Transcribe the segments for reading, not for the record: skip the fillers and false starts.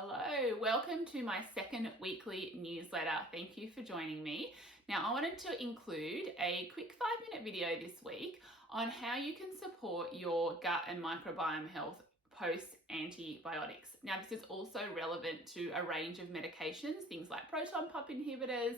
Hello, welcome to my second weekly newsletter. Thank you for joining me. Now, I wanted to include a quick 5-minute video this week on how you can support your gut and microbiome health post antibiotics. Now, this is also relevant to a range of medications, things like proton pump inhibitors,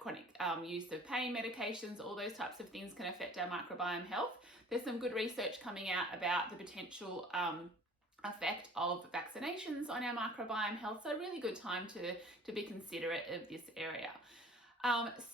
chronic use of pain medications. All those types of things can affect our microbiome health. There's some good research coming out about the potential effect of vaccinations on our microbiome health, so a really good time to be considerate of this area.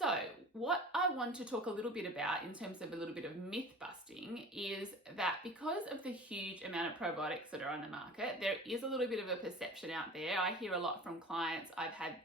So what I want to talk a little bit about in terms of a little bit of myth busting is that because of the huge amount of probiotics that are on the market, there is a little bit of a perception out there. I hear a lot from clients, I've had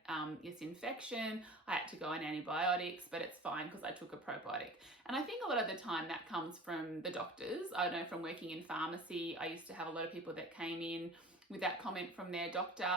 this infection, I had to go on antibiotics, but it's fine because I took a probiotic. And I think a lot of the time that comes from the doctors. I know from working in pharmacy, I used to have a lot of people that came in with that comment from their doctor.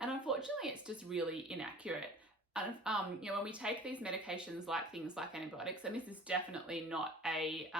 And unfortunately, it's just really inaccurate. And, when we take these medications like things like antibiotics, and this is definitely not a,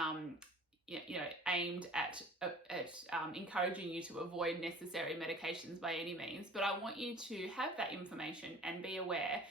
aimed at encouraging you to avoid necessary medications by any means, but I want you to have that information and be aware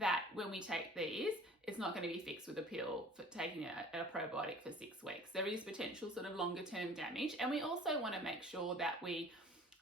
that when we take these, it's not going to be fixed with a pill for taking a probiotic for 6 weeks. There is potential sort of longer term damage, and we also want to make sure that we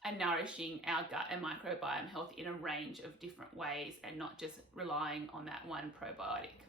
are nourishing our gut and microbiome health in a range of different ways and not just relying on that one probiotic.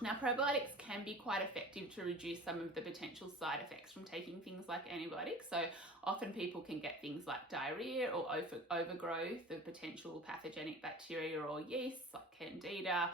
Now, probiotics can be quite effective to reduce some of the potential side effects from taking things like antibiotics. So often people can get things like diarrhea or overgrowth of potential pathogenic bacteria or yeasts like candida,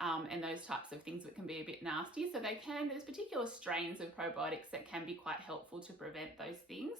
and those types of things that can be a bit nasty. So there's particular strains of probiotics that can be quite helpful to prevent those things.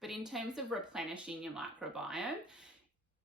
But in terms of replenishing your microbiome,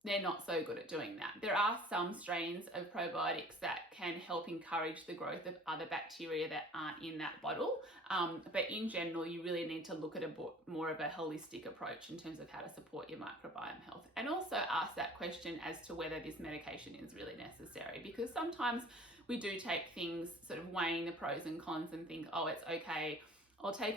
they're not so good at doing that. There are some strains of probiotics that can help encourage the growth of other bacteria that aren't in that bottle. But in general, you really need to look at more of a holistic approach in terms of how to support your microbiome health. And also ask that question as to whether this medication is really necessary, because sometimes we do take things sort of weighing the pros and cons and think, oh, it's okay, I'll take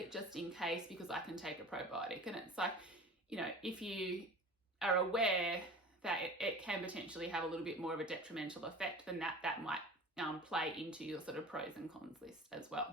it just in case because I can take a probiotic. And it's like, if you are aware that it can potentially have a little bit more of a detrimental effect, then that might play into your sort of pros and cons list as well.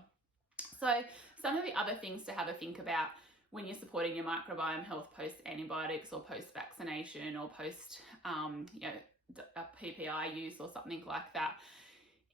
So some of the other things to have a think about when you're supporting your microbiome health post antibiotics or post vaccination or post a PPI use or something like that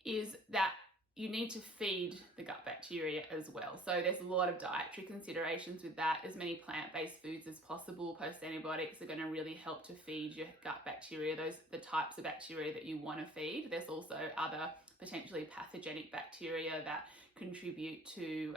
is that you need to feed the gut bacteria as well. So there's a lot of dietary considerations with that. As many plant-based foods as possible post antibiotics are going to really help to feed your gut bacteria, the types of bacteria that you want to feed. There's also other potentially pathogenic bacteria that contribute to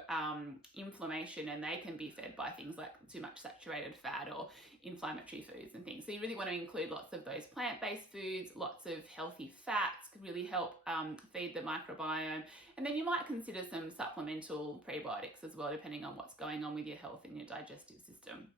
inflammation, and they can be fed by things like too much saturated fat or inflammatory foods and things. So you really want to include lots of those plant-based foods, lots of healthy fats can really help feed the microbiome. And then you might consider some supplemental prebiotics as well, depending on what's going on with your health and your digestive system.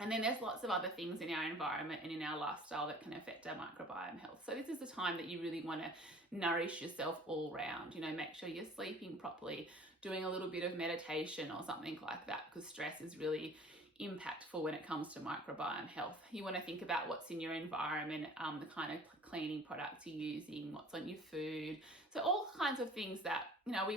And then there's lots of other things in our environment and in our lifestyle that can affect our microbiome health. So this is the time that you really want to nourish yourself all round. Make sure you're sleeping properly, doing a little bit of meditation or something like that, because stress is really impactful when it comes to microbiome health. You want to think about what's in your environment, the kind of cleaning products you're using, what's on your food. So all kinds of things that, we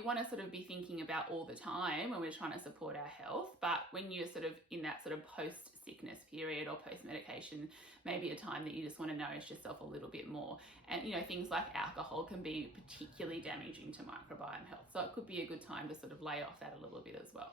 want to sort of be thinking about all the time when we're trying to support our health. But when you're sort of in that sort of post-sickness period or post-medication, maybe a time that you just want to nourish yourself a little bit more. And, things like alcohol can be particularly damaging to microbiome health. So it could be a good time to sort of lay off that a little bit as well.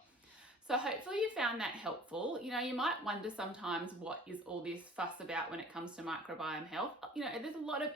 So hopefully you found that helpful. You might wonder sometimes what is all this fuss about when it comes to microbiome health. There's a lot of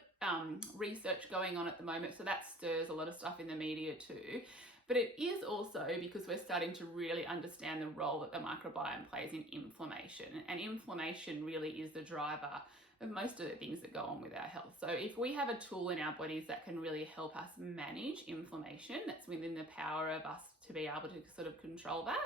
research going on at the moment, so that stirs a lot of stuff in the media too. But it is also because we're starting to really understand the role that the microbiome plays in inflammation. And inflammation really is the driver of most of the things that go on with our health. So if we have a tool in our bodies that can really help us manage inflammation, that's within the power of us to be able to sort of control that,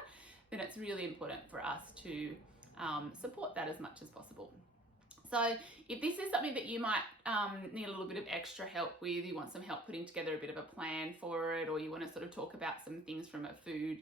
then it's really important for us to support that as much as possible. So if this is something that you might need a little bit of extra help with, you want some help putting together a bit of a plan for it, or you want to sort of talk about some things from a food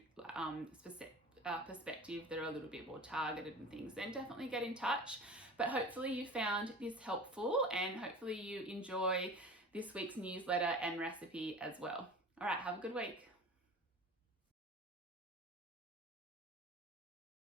perspective that are a little bit more targeted and things, then definitely get in touch. But hopefully you found this helpful, and hopefully you enjoy this week's newsletter and recipe as well. All right, have a good week.